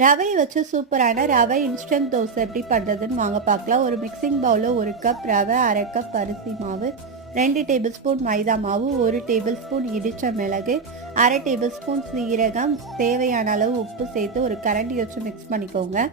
ரவை வச்சு சூப்பரான ரவை இன்ஸ்டன்ட் தோசை எப்படி பண்ணுறதுன்னு வாங்க பார்க்கலாம். ஒரு மிக்சிங் பவுலில் 1 கப் ரவை, 1/2 கப் அரிசி மாவு, 2 டேபிள் ஸ்பூன் மைதா மாவு, 1 டேபிள் ஸ்பூன் இடித்த மிளகு, 1/2 டேபிள் ஸ்பூன் சீரகம், தேவையான அளவு உப்பு சேர்த்து ஒரு கரண்டி வச்சு மிக்ஸ் பண்ணிக்கோங்க.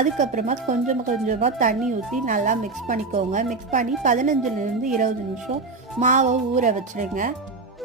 அதுக்கப்புறமா கொஞ்சமாக தண்ணி ஊற்றி நல்லா மிக்ஸ் பண்ணிக்கோங்க. மிக்ஸ் பண்ணி 15லேருந்து 20 நிமிஷம் மாவை ஊற வச்சுடுங்க.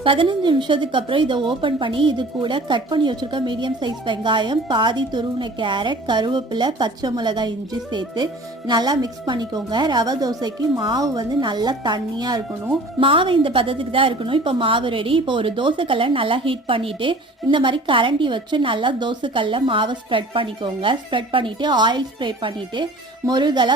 15 நிமிஷத்துக்கு அப்புறம் இதை ஓப்பன் பண்ணி இது கூட கட் பண்ணி வச்சிருக்க மீடியம் சைஸ் வெங்காயம், பாதி துருவின கேரட், கருவேப்பிலை, பச்சை மிளகாய், இஞ்சி சேர்த்து நல்லா மிக்ஸ் பண்ணிக்கோங்க. ரவை தோசைக்கு மாவு நல்லா தண்ணியா இருக்கணும். மாவு இந்த பதத்துக்கு தான் இருக்கணும். இப்போ மாவு ரெடி. இப்போ ஒரு தோசைக்கல்லை நல்லா ஹீட் பண்ணிட்டு இந்த மாதிரி கரண்டி வச்சு நல்லா தோசைக்கல்ல மாவை ஸ்ப்ரெட் பண்ணிக்கோங்க. ஸ்ப்ரெட் பண்ணிட்டு ஆயில் ஸ்ப்ரே பண்ணிட்டு முருகலா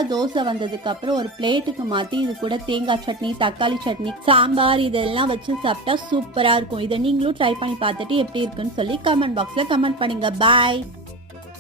தோசை வந்ததுக்கு அப்புறம் ஒரு பிளேட்டுக்கு மாற்றி இது கூட தேங்காய் சட்னி, தக்காளி சட்னி, சாம்பார் இதெல்லாம் வச்சு சாப்பிட்டா சூப்பரா இருக்கும். இதை நீங்களும் ட்ரை பண்ணி பார்த்துட்டு எப்படி இருக்குன்னு சொல்லி கமெண்ட் பாக்ஸ்ல கமெண்ட் பண்ணுங்க. பாய்.